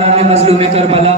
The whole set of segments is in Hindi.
मजलूम करबला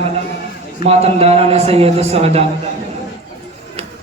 मातमदारान सैयद सहदा।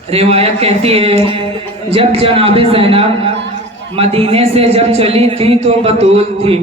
रिवायत कहती है जब जनाब ज़ैनब मदीने से जब चली थी तो बतूल थी,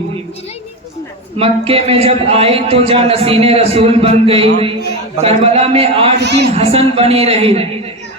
मक्के में जब आई तो जानसीने रसूल बन गई। करबला में 8 दिन हसन बनी रही,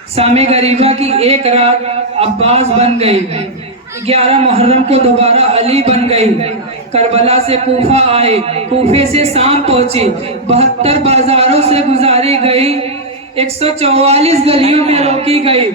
सामे गरीबा की एक रात अब्बास बन गई। 11 मुहर्रम को दोबारा अली बन गई। करबला से कूफा आए, कूफे से शाम पहुंची, 72 बाजारों से गुजारी गई, 144 गलियों में रोकी गई,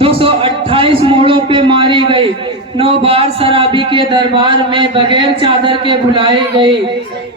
228 मोड़ों पे मारी गई, 9 बार सराबी के दरबार में बगैर चादर के बुलाई गई,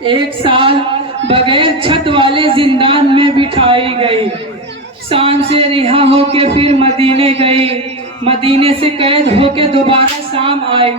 1 साल बगैर छत वाले जिंदान में बिठाई गई। शाम से रिहा होके फिर मदीने गई, मदीने से कैद होके दोबारा शाम आई।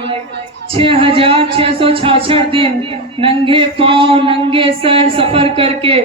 6666 दिन नंगे पांव नंगे सर सफर करके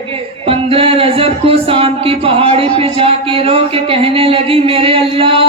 15 रजब को शाम की पहाड़ी पे जाके रो के कहने लगी, मेरे अल्लाह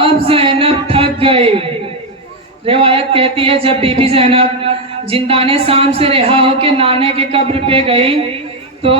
अब ज़ैनब थक गई। रिवायत कहती है जब बीबी ज़ैनब जिंदाने शाम से रिहा होके नाने के कब्र पे गई तो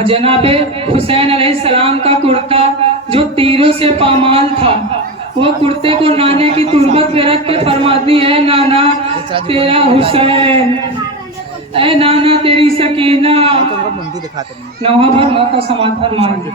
जनाबे हुसैन अलैहिस्सलाम का कुर्ता जो तीरों से पामाल था, वो कुर्ते को नाने की तुरबत पे रख के फरमाती है, नाना तेरा हुसैन, ऐ नाना तेरी सकीना। नौहा भर माँ का समाधान मांगे।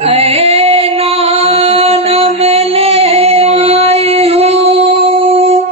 ऐ नाना मैं ले आई हूँ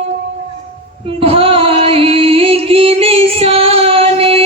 भाई की निशानी,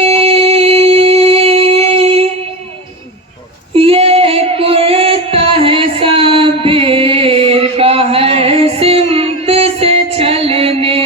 ये कुर्ता है साबिर का है सिमत से चलने।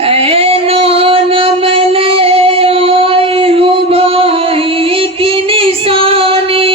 ऐ नाना मैं ले आई हूँ भाई की निशानी,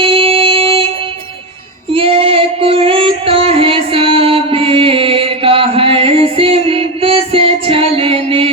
ये कुर्ता है साबिर का है सिमत से चलने।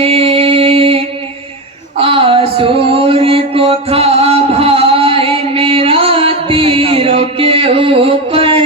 आसूर को था भाई मेरा तीरों के ऊपर,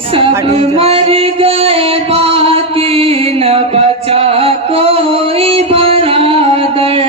सब मर गए बाकी न बचा कोई बरादर।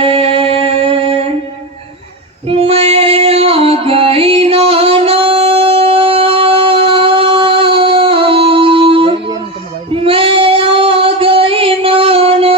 मैं आ गई नाना, मैं आ गई नाना,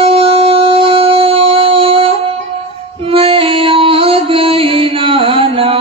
मैं आ गई नाना।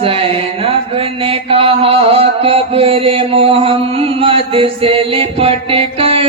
ज़ैनब ने कहा कब्र मोहम्मद से लिपट कर,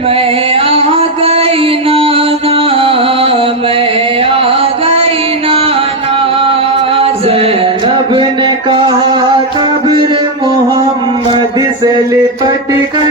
मैं आ गई नाना, मैं आ गई नाना। ज़ैनब ने कहा कब्र मोहम्मद से लिपट कर,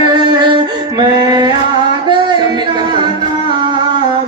मैं आ गई नाना,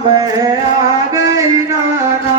मैं आ गई नाना।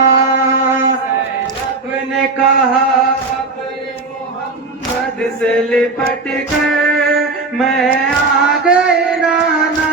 ज़ैनब ने कहा कब्र मोहम्मद से लिपट कर, मैं आ गई नाना,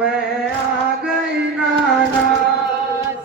मैं आ गई नाना।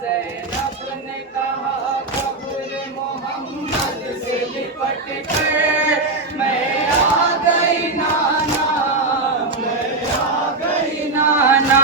ज़ैनब ने कहा कब्र मोहम्मद से लिपट कर, मैं आ गई नाना, मैं आ गई नाना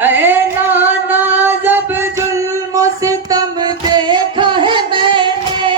ऐ नाना जब जुल्म सितम देखा है मैंने,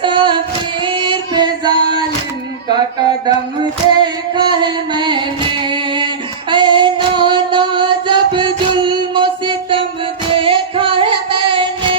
सफीर पे जालिम का कदम देखा है मैंने। ऐ नाना जब जुल्म सितम देखा है मैंने,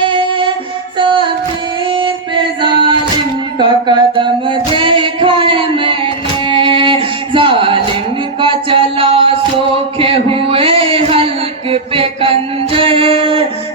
सफीर पे जालिम का कदम देखा है मैंने। जालिम का चला सोखे हुए हल्क पे कंजर,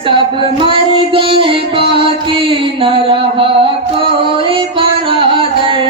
सब मर गए बाकी न रहा कोई बरादर।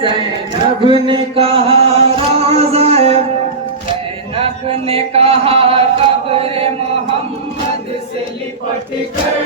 ज़ैनब ने कहा ज़ैनब ने कहा कब्र मोहम्मद से लिपट कर,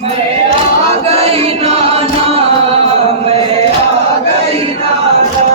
मैं आ गई नाना, मैं आ गई नाना।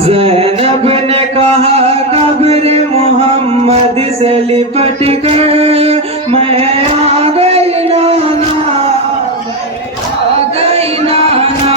ज़ैनब ने कहा कब्र मोहम्मद से लिपट कर, मैं आ गई नाना, मैं आ गई नाना।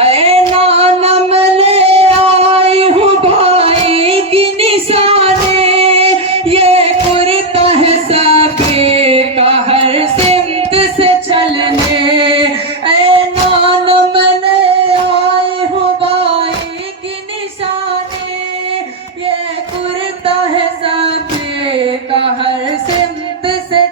ऐ नाना मैं ले आई हूँ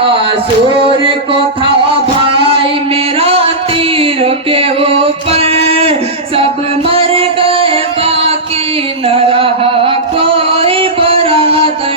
आसूर को था भाई मेरा तीर के ऊपर, सब मर गए बाकी न रहा कोई बरादर।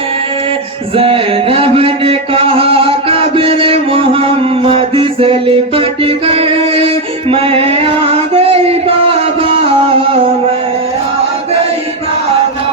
ज़ैनब ने कहा कब्र मोहम्मद से लिपट कर मैं आ गई बाबा, मैं आ गई बाबा।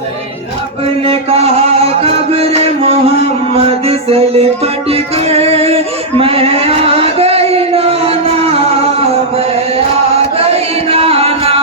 ज़ैनब ने कहा कब्र मोहम्मद से लिपट कर मैं आ गई नाना, मैं आ गई नाना।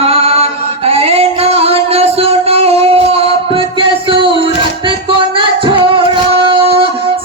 ऐ नाना सुनो आपके सूरत को न छोड़ा,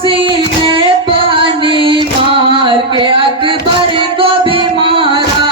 सीने पानी मार के अकबर को भी मारा।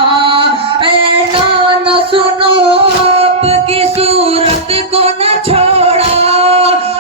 ऐ नाना सुनो आपकी सूरत को न छोड़ा,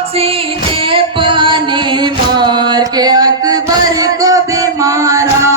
सीने पानी मार के अकबर को भी मारा।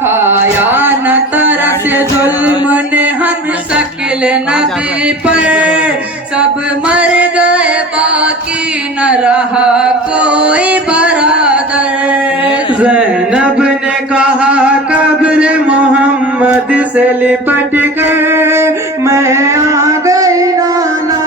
खाया न तरस जुल्म ने हम शक्ल नबी पर, सब मर गए बाकी न रहा कोई बरादर। ज़ैनब ने कहा कब्र मोहम्मद से लिपट कर मैं आ गई नाना,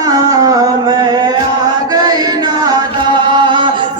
मैं आ गई नाना।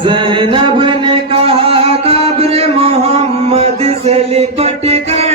ज़ैनब ने कहा कब्र मोहम्मद से लिपट कर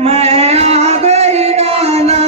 मैं आ गई नाना,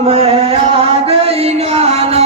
मैं आ गई नाना।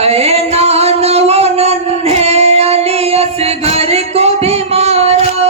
ऐ नाना वो नन्हे अली असगर को भी मारा,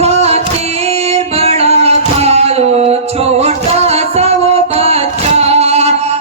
खातिर बड़ा खाओ छोटा सा वो बच्चा।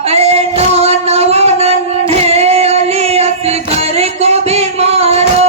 ऐ नाना वो नन्हे अली असगर को भी मारा,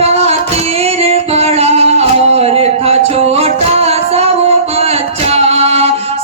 खातिर बड़ा और था छोटा सा वो बच्चा।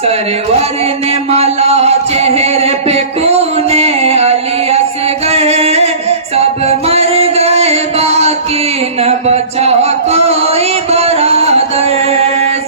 सरवर ने मला चेहरे पे खूने अली असगर, सब मर गए बाकी न बचा कोई बरादर।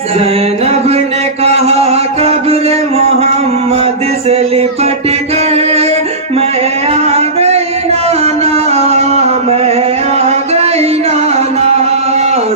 ज़ैनब ने कहा कब्र मोहम्मद से लिपट कर मैं आ गई नाना, मैं आ गई नाना।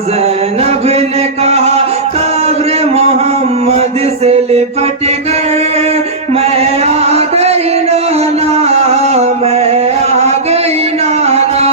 ज़ैनब ने कहा कब्र मोहम्मद से लिपट कर मैं आ गई नाना, मैं आ गई नाना।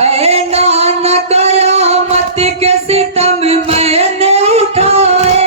ऐ नाना कयामत के सितम मैंने उठाए,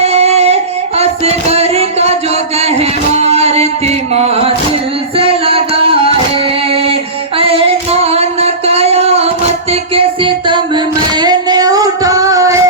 असगर का जो गहवार थी माँ दिल से लगाए। ऐ नाना कयामत के सितम मैंने उठाए,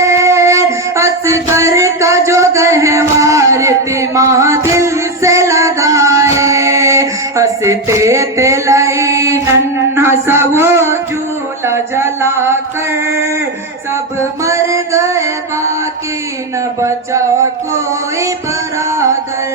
असगर का जो गहवार थी माँ दिल से लगाए। हंसते थे लई नन्हा सा वो झूला जला कर, सब मर गए बाकी न बचा कोई बरादर।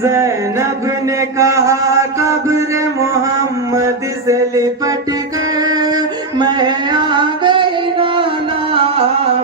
ज़ैनब ने कहा कब्र मोहम्मद से लिपट कर मैं आ गई नाना,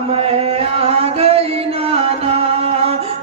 मैं आ गई नाना।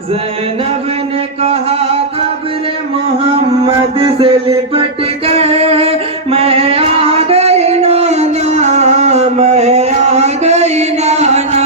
ज़ैनब ने कहा कब्र मोहम्मद से लिपट कर मैं आ गई नाना, मैं आ गई नाना।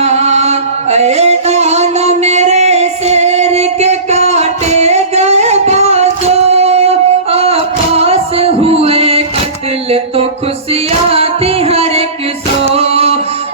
ऐ नाना मेरे शेर के काटे गए बाजों, आपास हुए कत्ल तो खुशियाँ थी हर एक सो।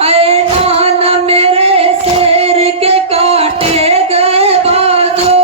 ऐ नाना मेरे शेर के काटे गए बाजों,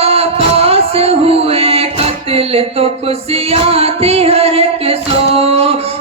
आपास हुए कत्ल तो खुशियाँ थी हर एक सो।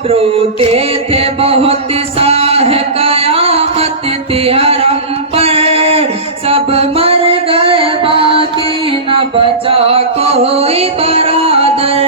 रोते थे बहुत साह कयामत थी हरम पर, सब मर गए बाकी न बचा कोई बरादर।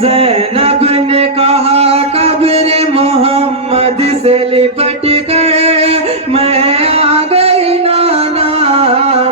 ज़ैनब ने कहा कब्र मोहम्मद से लिपट कर मैं आ गई नाना,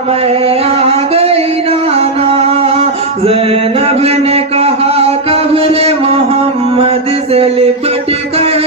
मैं आ गई नाना। ज़ैनब ने कहा कब्र मोहम्मद से लिपट कर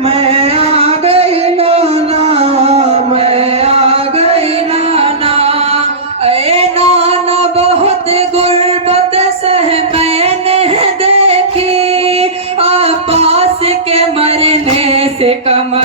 मैं आ गई नाना, मैं आ गई नाना। ऐ नाना बहुत गुर्बत सह मैंने देखी, आपास के मरने से कम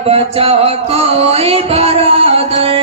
बचा कोई बरादर।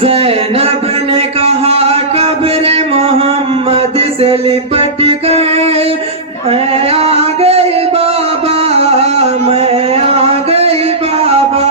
ज़ैनब ने कहा कब्र मोहम्मद से लिपट कर मैं आ गई बाबा, मैं आ गई बाबा।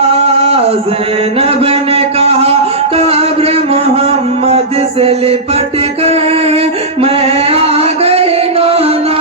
ज़ैनब ने कहा कब्र मोहम्मद से लिपट कर मैं आ गई नाना,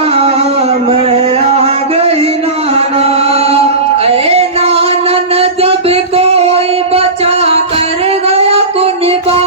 मैं आ गई नाना। ऐ नानन जब कोई बचा कर गया कुनबा,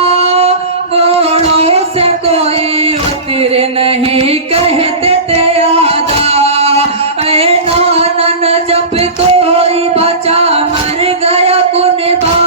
घोड़ों से कोई उतर नहीं कहते थे आदा। ऐ नानन जब कोई बचा मर गया कुनबा,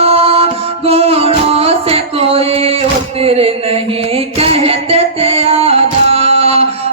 घोड़ों से कोई उतर नहीं कहते थे आदा।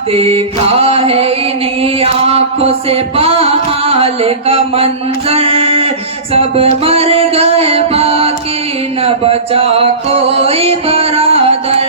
देखा है इन्हीं आंखों से पामाल का मंजर, सब मर गए बाकी न बचा कोई बरादर।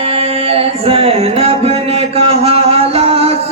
ज़ैनब ने कहा लाश,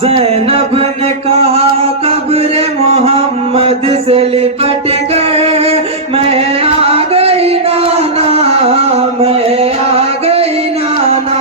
ज़ैनब ने कहा कब्र मोहम्मद से लिपट कर मैं आ गई नाना, मैं आ गई नाना।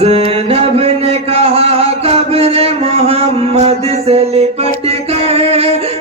ज़ैनब ने कहा कब्र मोहम्मद से लिपट कर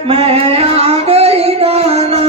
मैं आ गई नाना,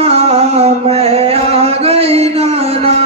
मैं आ गई नाना।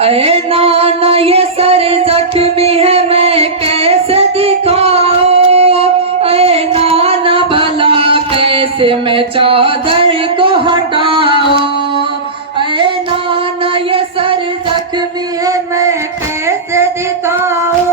ऐ नाना ये सर जख्मी है मैं कैसे दिखाऊं, ऐ नाना भला कैसे मैं चादर को हटाऊं। ऐ नाना ये सर जख्मी है मैं कैसे दिखाऊं,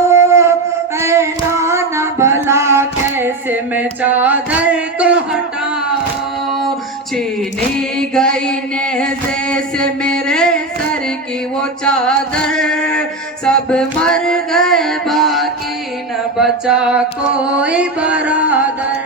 ऐ नाना भला कैसे मैं चादर को हटाऊं। छीनी गई नेज़े से मेरे सर की वो चादर, सब मर गए बाकी न बचा कोई बरादर।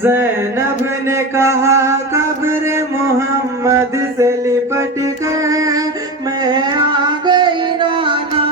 ज़ैनब ने कहा कब्र मोहम्मद से लिपट कर मैं आ गई नाना,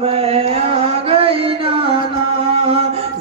मैं आ गई नाना।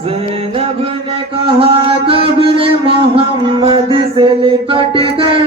ज़ैनब ने कहा कब्र मोहम्मद से लिपट कर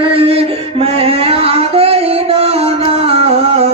मैं आ गई नाना,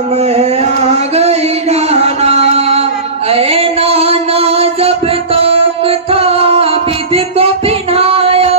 मैं आ गई नाना। ऐ नाना जब तक था बिद को पिनाया,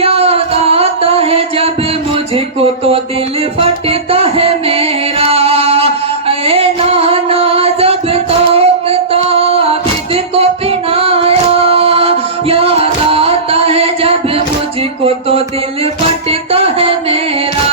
याद आता है जब मुझको तो दिल फटता है मेरा। ऐ नाना जब तक था बिद को पिनाया, याद आता है जब मुझको तो दिल फटता है मेरा।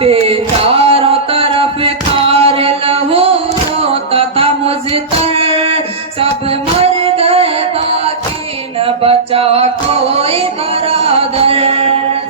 ते चारों तरफ खार लहू रोता था मुझतर, सब मर गए बाकी न बचा कोई बरादर।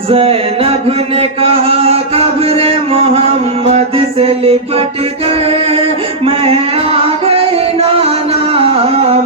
ज़ैनब ने कहा कब्र मोहम्मद से लिपट कर मैं आ गई नाना,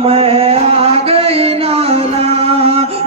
मैं आ गई नाना।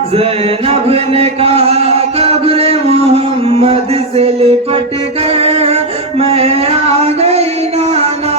ज़ैनब ने कहा कब्र मोहम्मद से लिपट कर मैं आ गई नाना,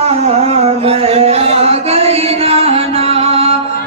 मैं आ गई नाना।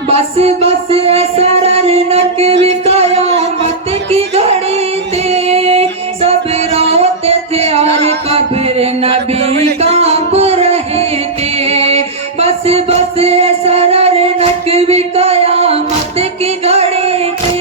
बस बस सरर नकवी कयामत की घड़ी थी, सब रोते थे और कब्र नबी कांप रहे थे। बस बस सरर नकवी कयामत की घड़ी थी,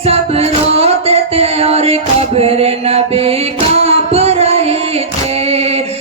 सब रोते थे और कब्र नबी कांप रहे थे।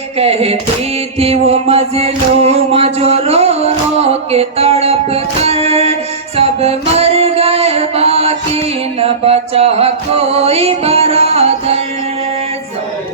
कहती थी वो मजलूम जो रो रो के तड़प कर, सब मर गए बाकी न बचा कोई बरादर।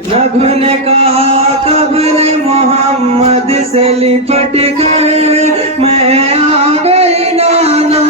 नब ने कहा कब्र मोहम्मद से लिपट कर मैं आ गई नाना,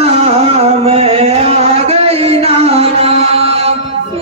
मैं आ गई नाना,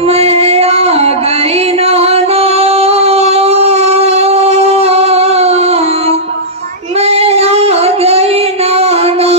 मैं आ गई नाना, मैं आ गई नाना,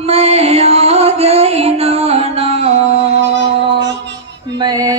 मैं आ गई नाना, मैं